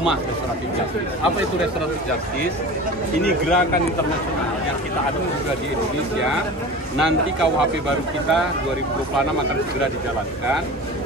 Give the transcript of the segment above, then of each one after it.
rumah restoratif justice. Apa itu restoratif justice? Ini gerakan internasional yang kita ada juga di Indonesia. Nanti KUHP baru kita 2026 akan segera dijalankan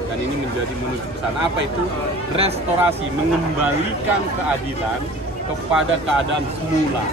dan ini menjadi menuju ke sana. Apa itu? Restorasi, mengembalikan keadilan kepada keadaan semula.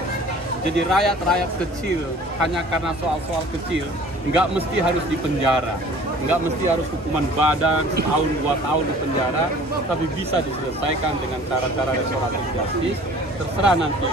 Jadi rakyat-rakyat kecil hanya karena soal-soal kecil nggak mesti harus dipenjara, nggak mesti harus hukuman badan setahun 2 tahun di penjara, tapi bisa diselesaikan dengan cara-cara restoratif justice. Terserah nanti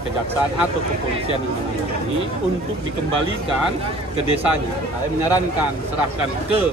kejaksaan atau kepolisian yang menangani untuk dikembalikan ke desanya. Saya menyarankan serahkan ke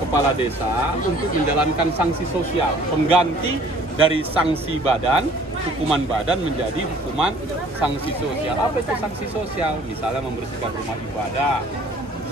kepala desa untuk menjalankan sanksi sosial, pengganti dari sanksi badan, hukuman badan menjadi hukuman sanksi sosial. Apa itu sanksi sosial? Misalnya membersihkan rumah ibadah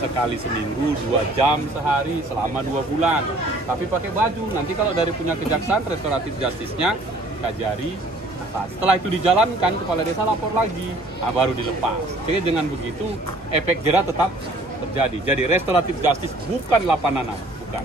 sekali seminggu, 2 jam sehari selama 2 bulan. Tapi pakai baju. Nanti kalau dari punya kejaksaan, restoratif justice-nya Kajari. Nah, setelah itu dijalankan, kepala desa lapor lagi, nah, baru dilepas. Jadi dengan begitu efek jera tetap terjadi. Jadi restoratif justice bukan lapangan, bukan,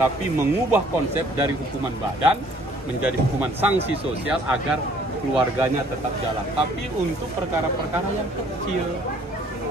tapi mengubah konsep dari hukuman badan menjadi hukuman sanksi sosial agar keluarganya tetap jalan. Tapi untuk perkara-perkara yang kecil,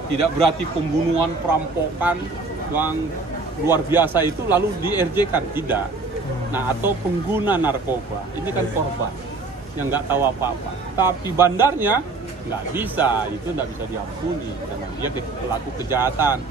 tidak berarti pembunuhan, perampokan yang luar biasa itu lalu di-RJ-kan, tidak. Nah, atau pengguna narkoba, ini kan korban yang nggak tahu apa-apa. Tapi bandarnya nggak bisa, itu nggak bisa diampuni karena dia pelaku kejahatan.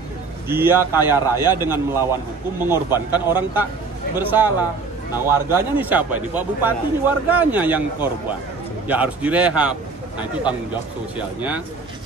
Dia kaya raya dengan melawan hukum, mengorbankan orang tak bersalah. Nah, warganya nih siapa? Di Pak Bupati ini warganya yang korban. Ya harus direhab. Nah, itu tanggung jawab sosialnya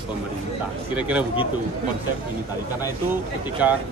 pemerintah. Kira-kira begitu konsep ini tadi. Karena itu ketika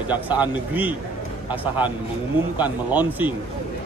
Kejaksaan Negeri Asahan mengumumkan melonsing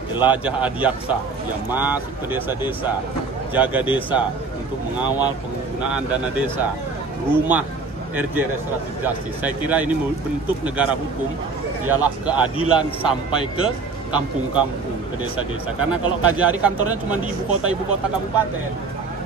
jelajah adiaksa yang masuk ke desa-desa, jaga desa untuk mengawal penggunaan dana desa, rumah RJ Restoratif Justice. Saya kira ini bentuk negara hukum ialah keadilan sampai ke kampung-kampung, ke desa-desa. Karena kalau Kajari kantornya cuma di ibu kota kabupaten.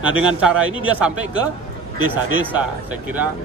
Nah, dengan cara ini dia sampai ke desa-desa. Saya kira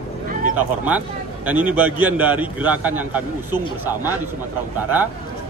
kita hormat. Dan ini bagian dari gerakan yang kami usung bersama di Sumatera Utara,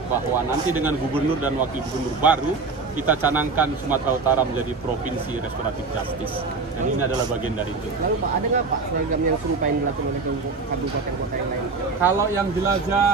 bahwa nanti dengan gubernur dan wakil gubernur baru, kita canangkan Sumatera Utara menjadi provinsi restoratif justice. Dan ini adalah bagian dari itu. Lalu Pak, ada nggak Pak program yang serupa yang dilakukan oleh kabupaten kota yang lain? Kalau yang jelajah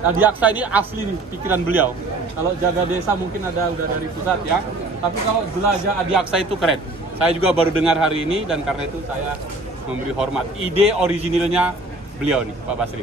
adiaksa ini asli nih pikiran beliau. Kalau jaga desa mungkin udah dari pusat ya. Tapi kalau jelajah adiaksa itu keren. Saya juga baru dengar hari ini dan karena itu saya memberi hormat. Ide originalnya beliau nih, Pak Basri.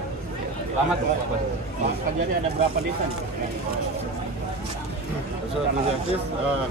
Selamat Pak Basri. Kajari ada berapa desa nih? Restoratif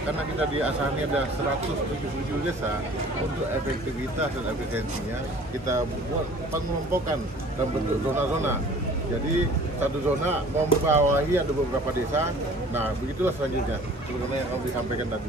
karena kita di Asahan ini ada 177 desa, untuk efektivitas dan efisiensinya kita buat pengelompokan dalam bentuk zona-zona. Jadi satu zona mau membawahi ada beberapa desa. Nah, begitulah selanjutnya sebenarnya yang akan disampaikan tadi.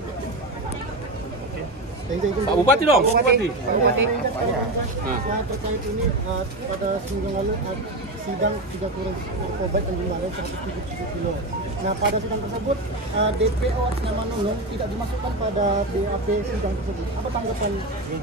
Pak Bupati dong, Pak Bupati. Nah, terkait ini pada seminggu lalu sidang 3 turun narkoba Tanjung Balai 177 kilo. Nah, pada sidang tersebut DPO atas nama Nunung tidak dimasukkan pada BAP sidang tersebut. Apa tanggapan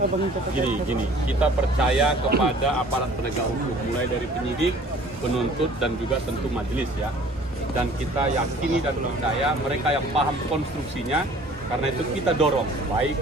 Bang Inca? Gini, kita percaya kepada aparat penegak hukum, mulai dari penyidik, penuntut, dan juga tentu majelis ya. Dan kita yakini dan percaya mereka yang paham konstruksinya, karena itu kita dorong, baik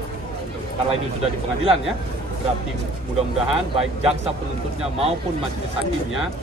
karena ini sudah di pengadilan ya, berarti mudah-mudahan baik jaksa penuntutnya maupun majelis hakimnya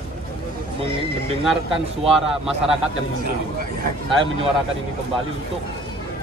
mendengarkan suara masyarakat yang muncul ini. Saya menyuarakan ini kembali untuk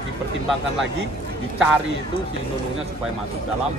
dipertimbangkan lagi, dicari itu si Nunungnya supaya masuk dalam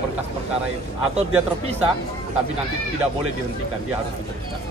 berkas perkara itu. Atau dia terpisah, tapi nanti tidak boleh dihentikan, dia harus diteruskan.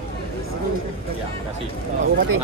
Ya, terima kasih. Pak Bupati,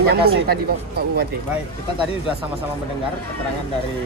menyambung tadi Pak Bupati. Baik, kita tadi sudah sama-sama mendengar keterangan dari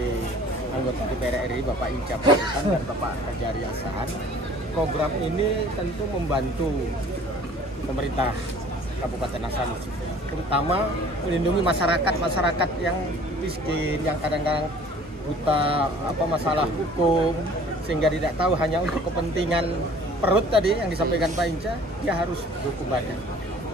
anggota DPR RI Bapak Inca Paritan dan Bapak Kajari Asahan. Program ini tentu membantu pemerintah Kabupaten Asahan, terutama melindungi masyarakat yang miskin, yang kadang-kadang buta masalah hukum, sehingga tidak tahu hanya untuk kepentingan perut tadi yang disampaikan Pak Inca, dia harus hukum badan.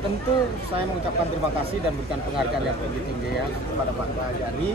Tentu saya mengucapkan terima kasih dan berikan penghargaan yang tinggi ya kepada Pak Kajari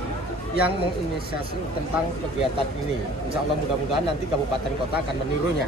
yang menginisiasi tentang kegiatan ini. Insya Allah mudah-mudahan nanti kabupaten kota akan menirunya.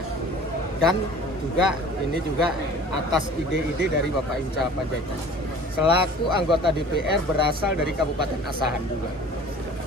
Dan ini juga atas ide-ide dari Bapak Inca Panjaitan. Selaku anggota DPR berasal dari Kabupaten Asahan juga.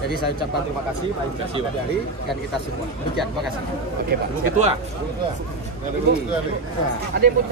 Jadi saya ucapkan terima kasih Pak Icap Kajari dan kita semua. Demikian, terima kasih. Oke Pak. Ketua. Nggak ada dulu sekali. Ada yang mau